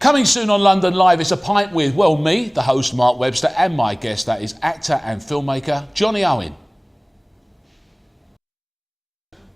Coming soon on London Live, it's a pint with, well, me, the host Mark Webster, and my guest, that is actor and filmmaker Jonny Owen.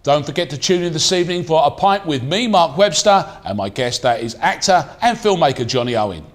Don't forget to tune in this evening for a pint with me, Mark Webster, and my guest, that is actor and filmmaker Jonny Owen.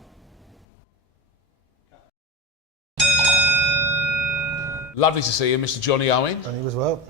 Lovely to see you, Mr. Jonny Owen. And you as well.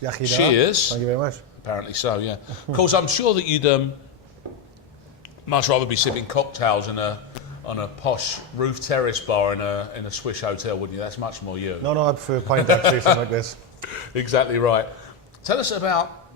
Cheers. Thank you very much. Apparently so, yeah. Of course, I'm sure that you'd much rather be sipping cocktails on a posh roof terrace bar in a Swiss hotel, wouldn't you? That's much more you. No, I prefer a pint actually, something like this. Exactly right. Tell us about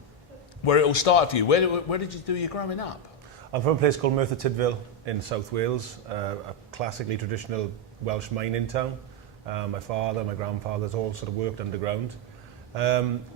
where it all started for you. Where did you do your growing up? I'm from a place called Merthyr Tydfil in South Wales, a classically traditional Welsh mining town. My father, my grandfathers all sort of worked underground.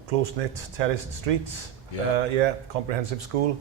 Close-knit, terraced streets, comprehensive school.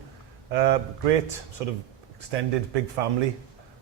Great sort of extended big family.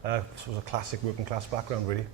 It was a classic working class background really.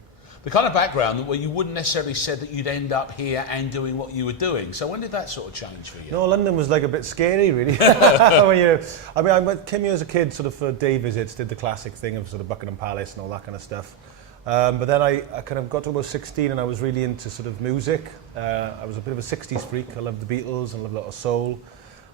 The kind of background where you wouldn't necessarily said that you'd end up here and doing what you were doing. So when did that sort of change for you? No, London was like a bit scary really. I came here as a kid sort of for day visits, did the classic thing of sort of Buckingham Palace and all that kind of stuff. But then I kind of got to about 16 and I was really into sort of music. I was a bit of a 60s freak. I loved the Beatles and loved a lot of soul.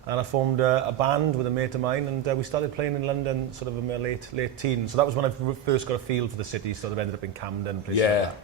And I formed a band with a mate of mine, and we started playing in London sort of in my late teens. So that was when I first got a feel for the city, sort of ended up in Camden, places like that.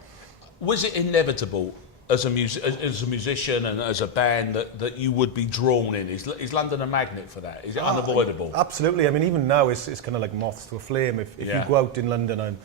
Was it inevitable as a musician and as a band that you would be drawn in? Is London a magnet for that? Is it unavoidable? Absolutely. I mean, even now it's kind of like moths to a flame. If you go out in London, and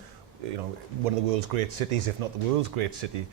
one of the world's great cities, if not the world's great city,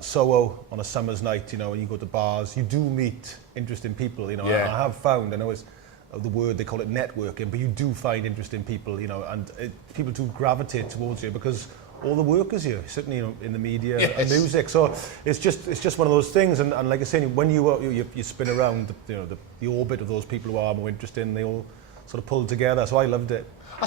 Soho on a summer's night, and you go to bars, you do meet interesting people, I have found, I know it's the word, they call it networking, but you do find interesting people, and people do gravitate towards you because all the work is here, certainly in the media and music. So it's just one of those things, and like I say, when you spin around the orbit of those people who are more interesting, they all sort of pull together. So I loved it. I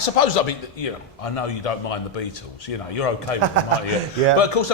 suppose, I know you don't mind the Beatles, you're okay with them, aren't you? Yeah. But of course,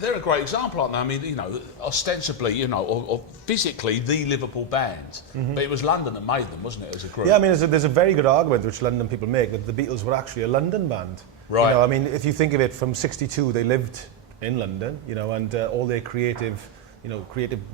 they're a great example, aren't they? Ostensibly, or physically the Liverpool band, but it was London that made them, wasn't it, as a group? Yeah, there's a very good argument which London people make that the Beatles were actually a London band. Right. If you think of it, from '62 they lived in London, and all their creative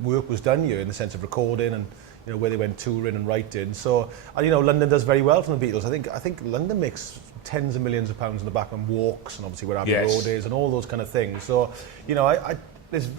work was done here in the sense of recording and where they went touring and writing. So, London does very well from the Beatles. I think London makes tens of millions of pounds on the back on walks and obviously where Abbey Road is and all those kind of things. So, there's,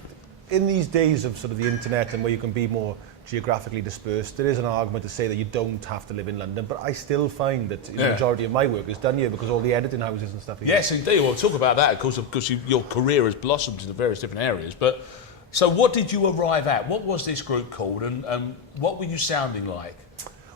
in these days of sort of the internet and where you can be more geographically dispersed, there is an argument to say that you don't have to live in London, but I still find that the majority of my work is done here because all the editing houses and stuff. Yes, indeed. We'll talk about that, of course, because your career has blossomed into various different areas. But so what did you arrive at? What was this group called, and what were you sounding like?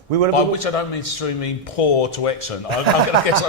By which I don't mean poor to excellent. I guess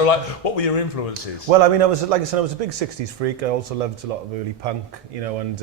what were your influences? Well, I was, like I said, I was a big 60s freak. I also loved a lot of early punk, and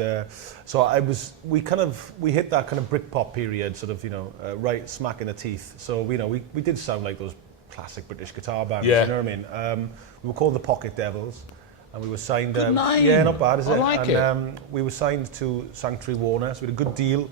so we hit that kind of Britpop period, sort of, right smack in the teeth. So, we did sound like those classic British guitar bands, you know what I mean? We were called the Pocket Devils. And we were signed... Good name. Yeah, not bad, is it? I like it. We were signed to Sanctuary Warner, so we had a good deal.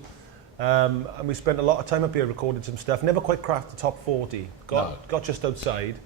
And we spent a lot of time up here recording some stuff. Never quite cracked the top 40. Got just outside.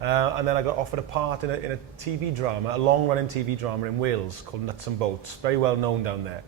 And then I got offered a part in a TV drama, a long-running TV drama in Wales called Nuts and Bolts. Very well known down there.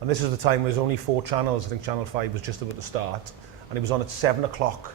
And this is the time where there's only 4 channels. I think Channel 5 was just about to start. And it was on at 7 o'clock.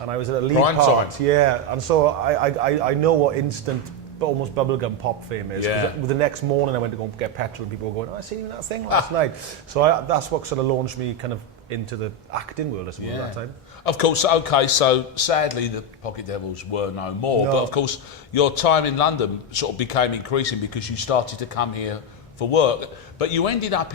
And I was at a lead part. Time. Yeah. And so I know what instant... almost bubblegum pop fame is. The next morning I went to go get petrol and people were going, I seen you in that thing last night. So that's what sort of launched me kind of into the acting world, I suppose, at that time. Of course, okay, so sadly the Pocket Devils were no more, but of course your time in London sort of became increasing because you started to come here for work, but you ended up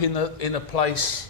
in a place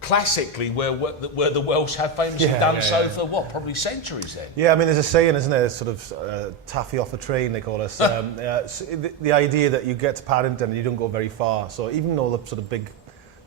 classically where the Welsh have famously done so for probably centuries then. Yeah, there's a saying, isn't there, sort of taffy off a train, they call us. The idea that you get to Paddington and you don't go very far. So even though the sort of big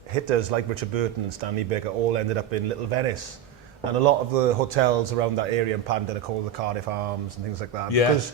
hitters like Richard Burton and Stanley Baker all ended up in Little Venice, and a lot of the hotels around that area in Paddington are called the Cardiff Arms and things like that. Because,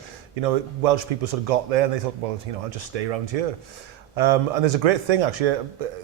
Welsh people sort of got there and they thought, well, I'll just stay around here. And there's a great thing actually,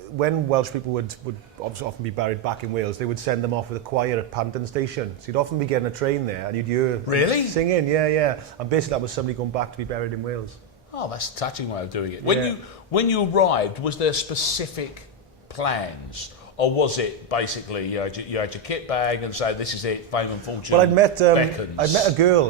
when Welsh people would obviously often be buried back in Wales, they would send them off with a choir at Pint station. So you'd often be getting a train there and you'd hear really singing, yeah. And basically that was somebody going back to be buried in Wales. Oh, that's a touching way of doing it. Yeah. When you arrived, was there specific plans? Or was it basically you had your kit bag and say, this is it, fame and fortune? Well, I'd met a girl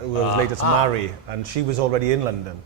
who I was later to marry, and she was already in London.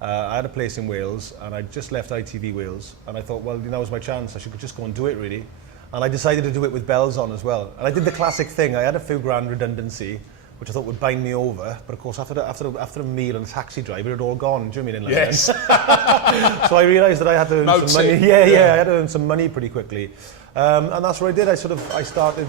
I had a place in Wales, and I'd just left ITV Wales, and I thought, well, that was my chance. I should just go and do it, really. And I decided to do it with bells on as well. And I did the classic thing. I had a few grand redundancy, which I thought would bind me over. But of course, after a meal and a taxi driver, it had all gone. Do you know what I mean, in London? Yes. So I realised that I had to earn some money. Yeah, I had to earn some money pretty quickly. And that's what I did. I started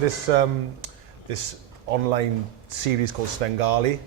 this online series called Svengali,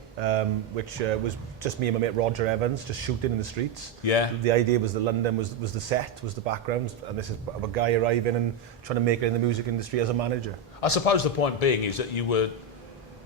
which was just me and my mate Roger Evans just shooting in the streets. Yeah. The idea was that London was the set, was the background, and this is a guy arriving and trying to make it in the music industry as a manager. I suppose the point being is that you were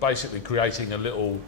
basically creating a little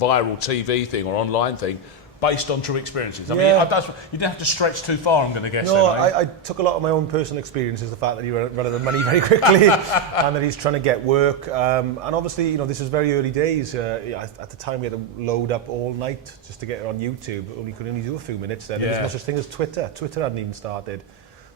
viral TV thing or online thing based on true experiences. I mean, you didn't have to stretch too far, I'm going to guess. No, I took a lot of my own personal experiences, the fact that he ran out of money very quickly and that he's trying to get work. And obviously, this is very early days. At the time, we had to load up all night just to get it on YouTube. We could only do a few minutes then. Yeah. There's no such thing as Twitter. Twitter hadn't even started.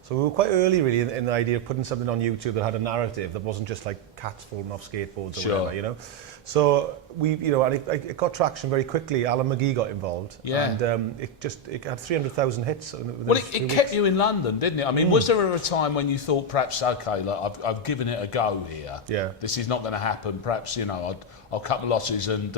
So we were quite early, really, in the idea of putting something on YouTube that had a narrative that wasn't just like cats falling off skateboards or whatever, So and it got traction very quickly. Alan McGee got involved, and it had 300,000 hits. Well, it kept you in London, didn't it? I mean, was there a time when you thought perhaps, okay, look, I've given it a go here. Yeah. This is not going to happen. Perhaps I'll cut my losses and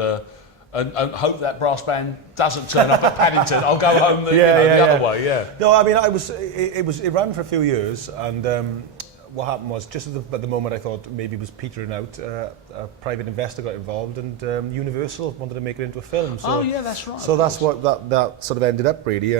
hope that brass band doesn't turn up at Paddington. I'll go home the other way. Yeah. No, I mean, it ran for a few years, and what happened was just at the moment I thought maybe it was petering out. A private investor got involved, and Universal wanted to make it into a film. So, that's right. So that's what that sort of ended up really.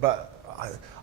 But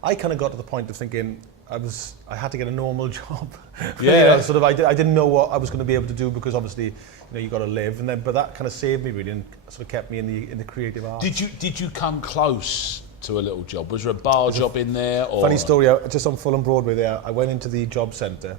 I kind of got to the point of thinking I had to get a normal job. Yeah. I didn't know what I was going to be able to do because obviously you got to live, but that kind of saved me really and sort of kept me in the creative arts. Did you come close to a little job? Was there a bar job in there? Or? Funny story, just on Fulham Broadway there, I went into the job centre,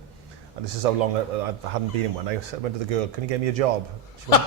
and this is how long I hadn't been in one. I went to the girl, can you get me a job? She went,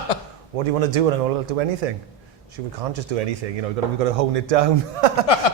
what do you want to do? And I went, well, I'll do anything. She went, can't just do anything, we've got to hone it down.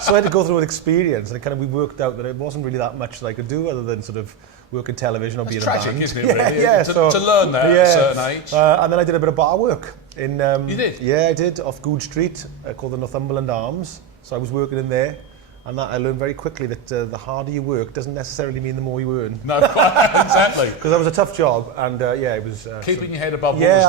So I had to go through an experience, and we worked out that it wasn't really that much that I could do other than sort of work in television or be in a band. That's tragic, isn't it, really? To learn that at a certain age. And then I did a bit of bar work. You did? Yeah, I did, off Good Street, called the Northumberland Arms. So I was working in there, and I learned very quickly that the harder you work doesn't necessarily mean the more you earn. No, exactly. Because that was a tough job, and it was... Keeping your head above water. Yeah,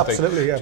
absolutely, yeah.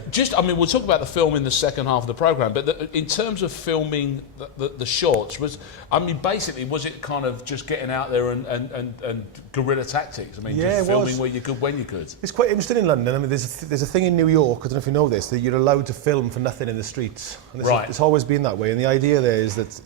We'll talk about the film in the second half of the programme, but in terms of filming the shorts, was it kind of just getting out there and guerrilla tactics? I mean, just filming where you could, when you could? It's quite interesting in London. I mean, there's a thing in New York, I don't know if you know this, that you're allowed to film for nothing in the streets. And it's always been that way, and the idea there is that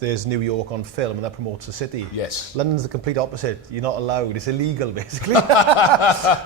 there's New York on film, and that promotes the city. Yes. London's the complete opposite. You're not allowed. It's illegal, basically.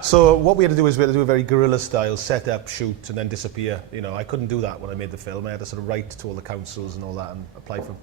So what we had to do is we had to do a very guerrilla style, set up, shoot, and then disappear. I couldn't do that when I made the film. I had to sort of write to all the councils and all that and apply for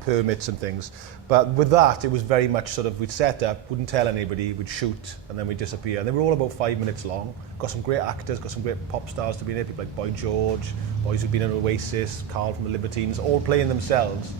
permits and things. But with that, it was very much sort of, we'd set up, wouldn't tell anybody, we'd shoot, and then we'd disappear. And they were all about 5 minutes long. Got some great actors, got some great pop stars to be in it, people like Boy George, boys who'd been in Oasis, Carl from the Libertines, all playing themselves.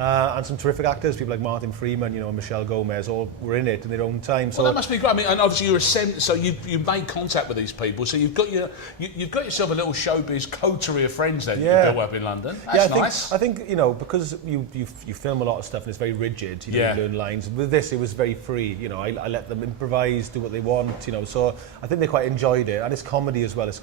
And some terrific actors, people like Martin Freeman, and Michelle Gomez, all were in it in their own time. So that must be great. I mean, and obviously you've made contact with these people, so you've got yourself a little showbiz coterie of friends then you built up in London. That's nice. I think because you film a lot of stuff and it's very rigid. You learn lines. With this, it was very free. I let them improvise, do what they want. So I think they quite enjoyed it, and it's comedy as well. It's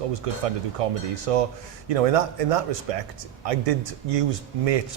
always good fun to do comedy. So in that respect, I did use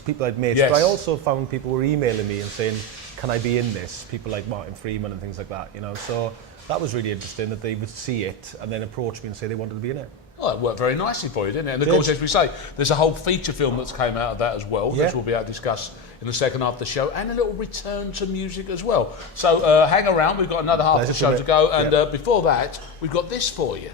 people I'd mates, but I also found people were emailing me and saying, can I be in this? People like Martin Freeman and things like that, So that was really interesting that they would see it and then approach me and say they wanted to be in it. Well, that worked very nicely for you, didn't it? And of course, as we say, there's a whole feature film that's came out of that as well, which we'll be able to discuss in the second half of the show, and a little return to music as well. So hang around, we've got another half of the show to go, and before that, we've got this for you.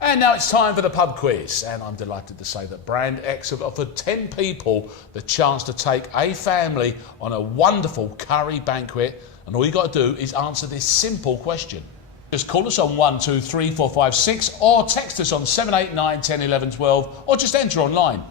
And now it's time for the pub quiz, and I'm delighted to say that Brand X have offered 10 people the chance to take a family on a wonderful curry banquet, and all you got to do is answer this simple question. Just call us on 1 2 3 4 5 6 or text us on 789 10 11 12 or just enter online.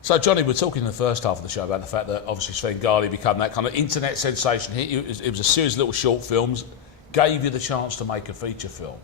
So, Jonny, we're talking in the first half of the show about the fact that obviously Svengali became that kind of internet sensation. It was a series of little short films, gave you the chance to make a feature film,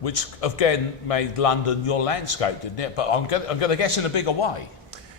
which again made London your landscape, didn't it? But I'm going to guess in a bigger way.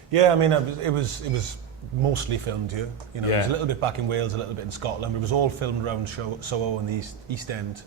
Yeah, I mean, it was mostly filmed here. You know, It was a little bit back in Wales, a little bit in Scotland, but it was all filmed around Soho and the East End.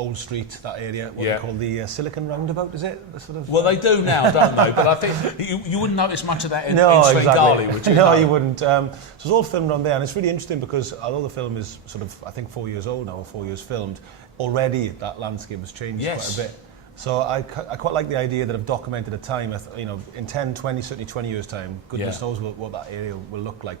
Old Street, that area, what they call the Silicon Roundabout, is it? The sort of, well, they do now, don't they? But I think you wouldn't notice much of that in Svengali, exactly. Would you? No, you wouldn't. So it's all filmed around there, and it's really interesting because although the film is sort of, I think, 4 years old now, or 4 years filmed, already that landscape has changed quite a bit. So I quite like the idea that I've documented a time, you know, in 10, 20, certainly 20 years' time, goodness knows what that area will look like,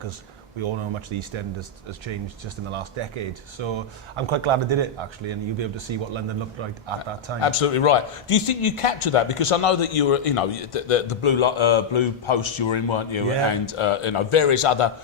because we all know how much the East End has changed just in the last decade. So I'm quite glad I did it, actually, and you'll be able to see what London looked like at that time. Absolutely right. Do you think you captured that? Because I know that you were, you know, the Blue Post you were in, weren't you? Yeah. And, you know, various other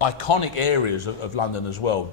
iconic areas of London as well.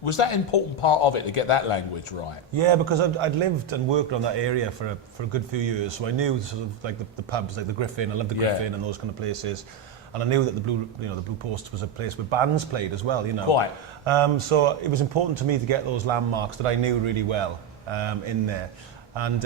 Was that an important part of it, to get that language right? Yeah, because I'd lived and worked on that area for a good few years, so I knew sort of like the pubs, like the Griffin. I loved the Griffin and those kind of places. And I knew that the Blue Post was a place where bands played as well, you know. Quite. So it was important to me to get those landmarks that I knew really well in there. And,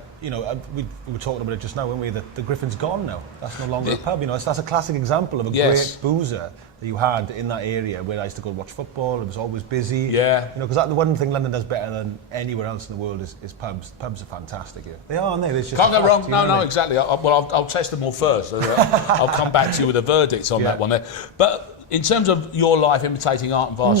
you know, we were talking about it just now, weren't we? The Griffin's gone now. That's no longer a pub, you know. That's a classic example of a great boozer that you had in that area where I used to go watch football. It was always busy. Yeah. You know, because the one thing London does better than anywhere else in the world is pubs. Pubs are fantastic here. They are, aren't they? It's just Can't go wrong. No, No, exactly. I'll test them all first. I'll come back to you with a verdict on that one there. But in terms of your life imitating art and vice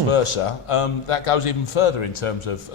versa, that goes even further in terms of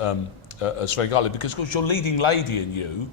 Svengali, because of course your leading lady and you,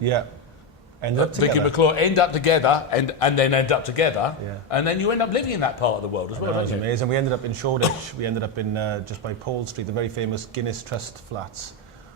end up Vicky together. McClure, end up together and then end up together, Yeah. and then you end up living in that part of the world as well. That was don't you? amazing. We ended up in Shoreditch. We ended up in just by Pole Street, the very famous Guinness Trust flats,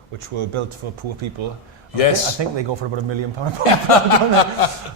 which were built for poor people. Yes. I think they go for about £1 million.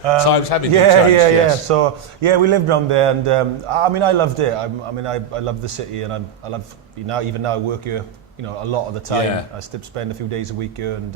Times having changed. Yeah. So we lived around there, and I mean, I loved it. I love the city, and I love even now I work here. You know, a lot of the time. Yeah. I still spend a few days a week here, and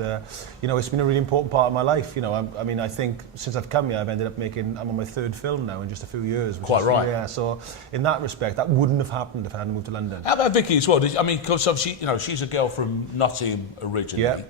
you know, it's been a really important part of my life. You know, I mean, I think since I've come here, I've ended up I'm on my third film now in just a few years. Quite right. Yeah. So in that respect, that wouldn't have happened if I hadn't moved to London. How about Vicky as well? Because obviously, you know, she's a girl from Nottingham originally. Yeah.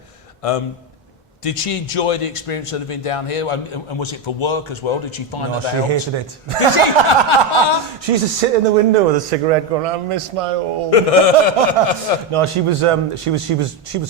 Did she enjoy the experience of living down here? And was it for work as well? Did she find that helped? No, she hated it. Did she? She used to sit in the window with a cigarette going, I miss my home. No, she was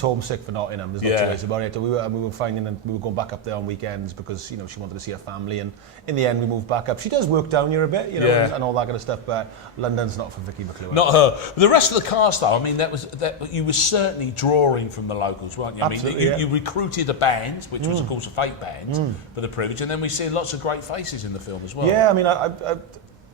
homesick for Nottingham. There's no two ways about it. We were going back up there on weekends because, you know, she wanted to see her family, and in the end we moved back up. She does work down here a bit, you know, and all that kind of stuff, but London's not for Vicky McClure. Not her. The rest of the cast, though, I mean, that you were certainly drawing from the locals, weren't you? Absolutely, I mean, you recruited a band, which was of course a fake band, for the privilege, and then we see lots of great faces in the film as well. Yeah, I mean,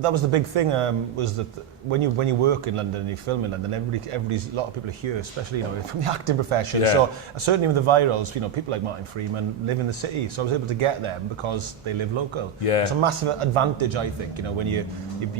that was the big thing, was that when you work in London and you film in London, a lot of people are here, especially, you know, from the acting profession. Yeah. So certainly with the virals, you know, people like Martin Freeman live in the city, so I was able to get them because they live local. Yeah. It's a massive advantage, I think, you know, when you're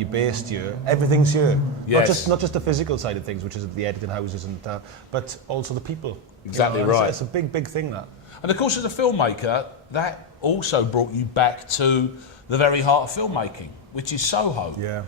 based here, everything's here. Yes. Not just the physical side of things, which is the editing houses and but also the people. Exactly, you know, right. It's a big thing, that. And of course, as a filmmaker, that also brought you back to the very heart of filmmaking, which is Soho. Yeah.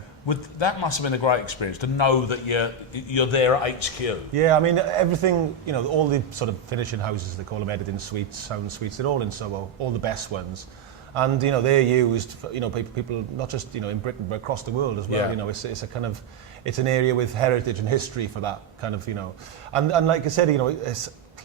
That must have been a great experience to know that you're there at HQ. Yeah, I mean, everything, you know, all the sort of finishing houses, they call them editing suites, sound suites, they're all in Soho, all the best ones. And, you know, they're used for, you know, people not just, you know, in Britain, but across the world as well. Yeah. You know, it's a kind of, it's an area with heritage and history for that kind of, you know. And like I said, you know,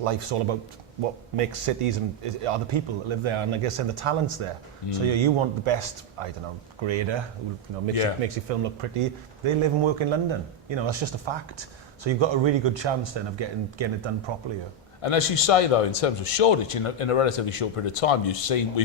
life's all about what makes cities and are the people that live there, and I guess then the talent's there. So you want the best, I don't know, grader who, you know, makes your film look pretty. They live and work in London. You know, that's just a fact. So you've got a really good chance then of getting it done properly. And as you say, though, in terms of Shoreditch, in a relatively short period of time, we've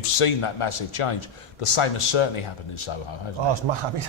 seen that massive change. The same has certainly happened in Soho, hasn't it? It's I mean,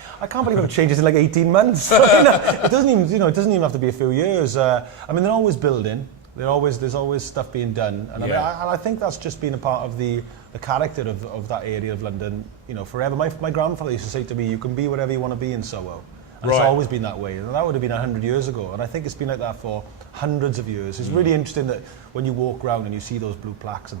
I can't believe it changes in like 18 months. It doesn't even have to be a few years. I mean, they're always building. There's always stuff being done, and I think that's just been a part of the character of that area of London, you know, forever. My grandfather used to say to me, you can be whatever you want to be in Soho. And it's always been that way, and that would have been 100 years ago, and I think it's been like that for hundreds of years. It's really interesting that when you walk around and you see those blue plaques and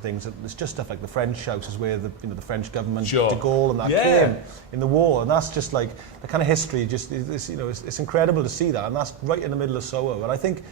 things, it's just stuff like the French House is where the French government, de Gaulle and that came in the war, and that's just like the kind of history. It's incredible to see that, and that's right in the middle of Soho. And I think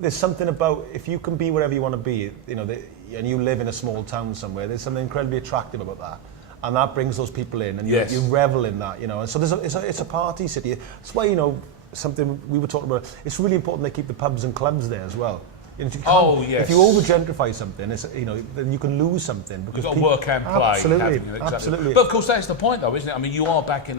there's something about, if you can be wherever you want to be, you know, and you live in a small town somewhere, there's something incredibly attractive about that. And that brings those people in, and you revel in that, you know. And so it's a party city. That's why, you know, something we were talking about, it's really important they keep the pubs and clubs there as well. You know, if you over-gentrify something, it's, you know, then you can lose something. Because you've got to work and play. Absolutely, absolutely. But of course, that's the point, though, isn't it? I mean, you are back in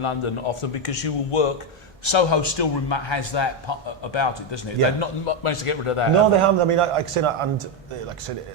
London often because you will work. Soho still has that about it, doesn't it? Yeah. They've not managed to get rid of that. No, they haven't. I mean, like I said,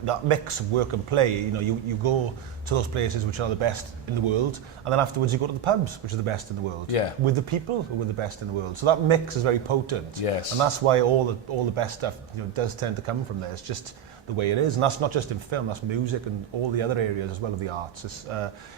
that mix of work and play, you know, you go to those places which are the best in the world, and then afterwards you go to the pubs, which are the best in the world. Yeah. With the people who are the best in the world. So that mix is very potent. Yes. And that's why all the best stuff, you know, does tend to come from there. It's just the way it is, and that's not just in film. That's music and all the other areas as well of the arts.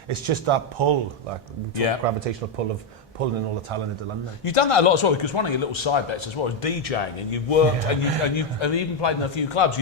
It's just that pull, like gravitational pull of pulling in all the talent into London. You've done that a lot as well, because one of your little side bets as well is DJing, and you've worked and you've even played in a few clubs.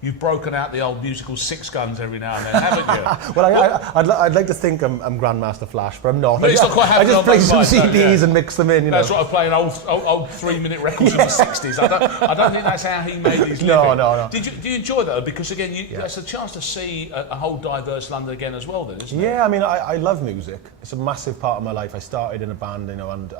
You've broken out the old musical Six Guns every now and then, haven't you? Well, I'd like to think I'm Grandmaster Flash, but I'm not. But it's not quite happening. I just play some CDs and mix them in. You know. That's what I'm playing old 3-minute records from the '60s. I don't think that's how he made his living. No. Do you enjoy that? Because again, that's a chance to see a whole diverse London again as well. Then, isn't it? Yeah, I mean, I love music. It's a massive part of my life. I started in a band, you know, and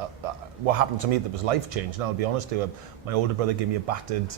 what happened to me that was life changing. I'll be honest with you. My older brother gave me a battered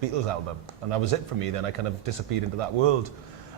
Beatles album, and that was it for me. Then I kind of disappeared into that world.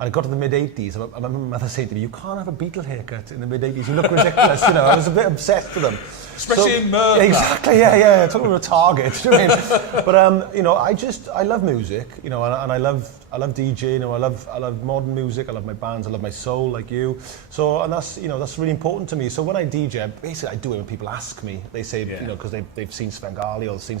And I got to the mid-80s, I remember my mother saying to me, you can't have a Beatle haircut in the mid-80s, you look ridiculous, you know. I was a bit obsessed with them. Especially in Merck. Exactly, yeah. Talking about a target, do you know what I mean? But, you know, I love music, you know, and I love DJing, you know, I love modern music, I love my bands, I love my soul, like you. So, and that's, you know, that's really important to me. So when I DJ, basically I do it when people ask me. They say, you know, because they've seen Svengali or seen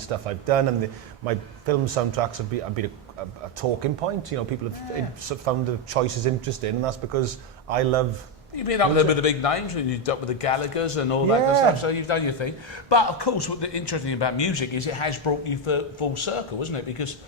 stuff I've done, and my film soundtracks have been a talking point. You know, people have found the choices interesting, and that's because I love. You've been up with the big names, and you've done with the Gallaghers and all that kind of stuff, so you've done your thing. But of course, what the interesting thing about music is it has brought you full circle, isn't it? Because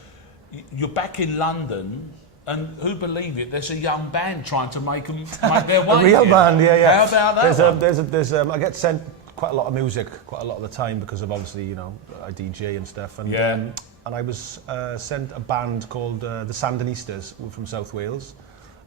you're back in London, and who believe it, there's a young band trying to make their way. A real band, yeah. How about that? There's I get sent quite a lot of music, quite a lot of the time, because of obviously, you know, I DJ and stuff, and and I was sent a band called the Sandinistas from South Wales,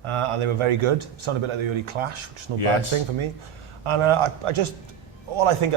and they were very good. Sounded a bit like the early Clash, which is no bad thing for me. And I think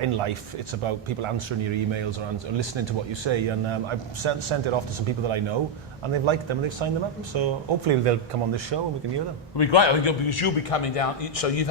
in life, it's about people answering your emails or listening to what you say. And I've sent it off to some people that I know, and they've liked them and they've signed them up. So hopefully they'll come on this show and we can hear them. It'll be great, I think, because you'll be coming down. So you've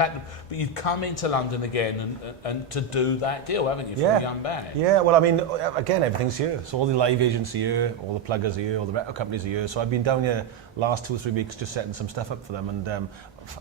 come into London again and to do that deal, haven't you, for a young band? Yeah, well, I mean, again, everything's here. So all the live agents are here, all the pluggers are here, all the record companies are here. So I've been down here last 2 or 3 weeks just setting some stuff up for them, and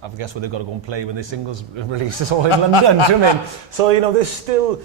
I guess where they've got to go and play when their singles release is all in London, do you know what I mean? So, you know, there's still,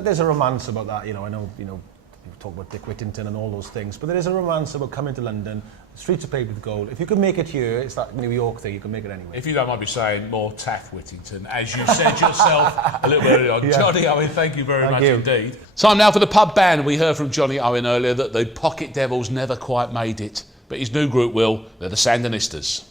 there's a romance about that, you know. I know, you know, people talk about Dick Whittington and all those things, but there is a romance about coming to London. The streets are paved with gold. If you can make it here, it's that New York thing, you can make it anywhere. If you don't mind me saying, more Taff Whittington, as you said yourself a little bit earlier on. Jonny Owen, thank you very much indeed. Time now for the pub band. We heard from Jonny Owen earlier that the Pocket Devils never quite made it, but his new group will. They're the Sandinistas.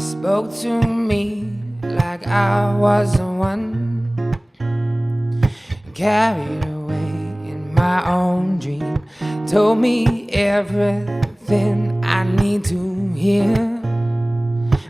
Spoke to me like I was the one, carried away in my own dream. Told me everything I need to hear,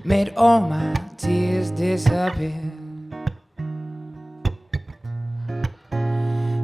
made all my tears disappear,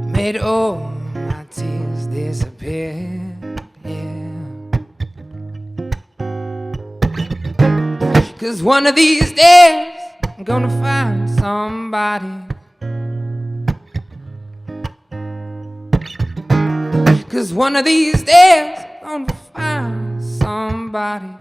made all my tears disappear. Cause one of these days, gonna find somebody. 'Cause one of these days I'm gonna find somebody.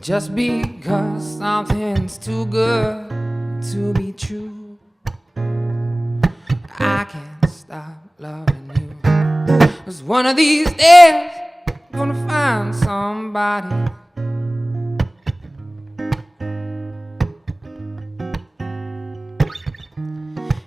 Just because something's too good to be true, I can't stop loving you. 'Cause one of these days I'm gonna find somebody.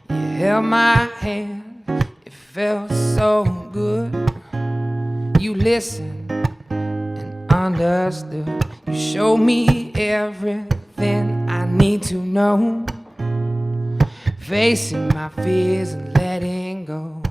You held my hand, it felt so good. You listened and understood. You showed me everything I need to know. Facing my fears and letting go.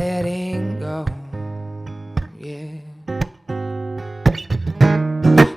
Letting go, yeah.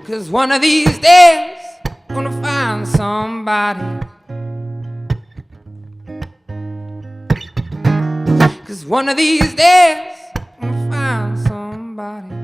'Cause one of these days I'm gonna find somebody. 'Cause one of these days I'm gonna find somebody.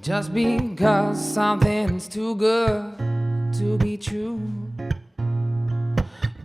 Just because something's too good to be true,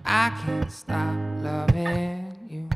I can't stop loving you.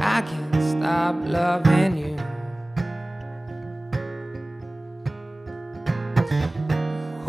I can't stop loving you.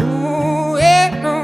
Ooh, yeah, no,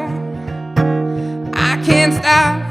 I can't stop.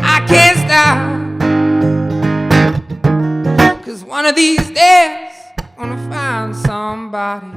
I can't stop. 'Cause one of these days I'm gonna find somebody.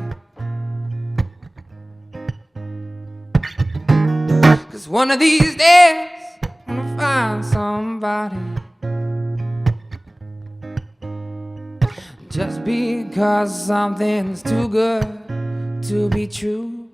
'Cause one of these days I'm gonna find somebody. Just because something's too good to be true,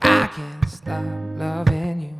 I can't stop loving you.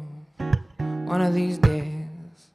One of these days,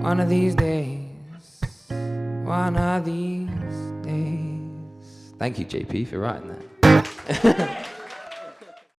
one of these days, one of these days. Thank you, JP, for writing that.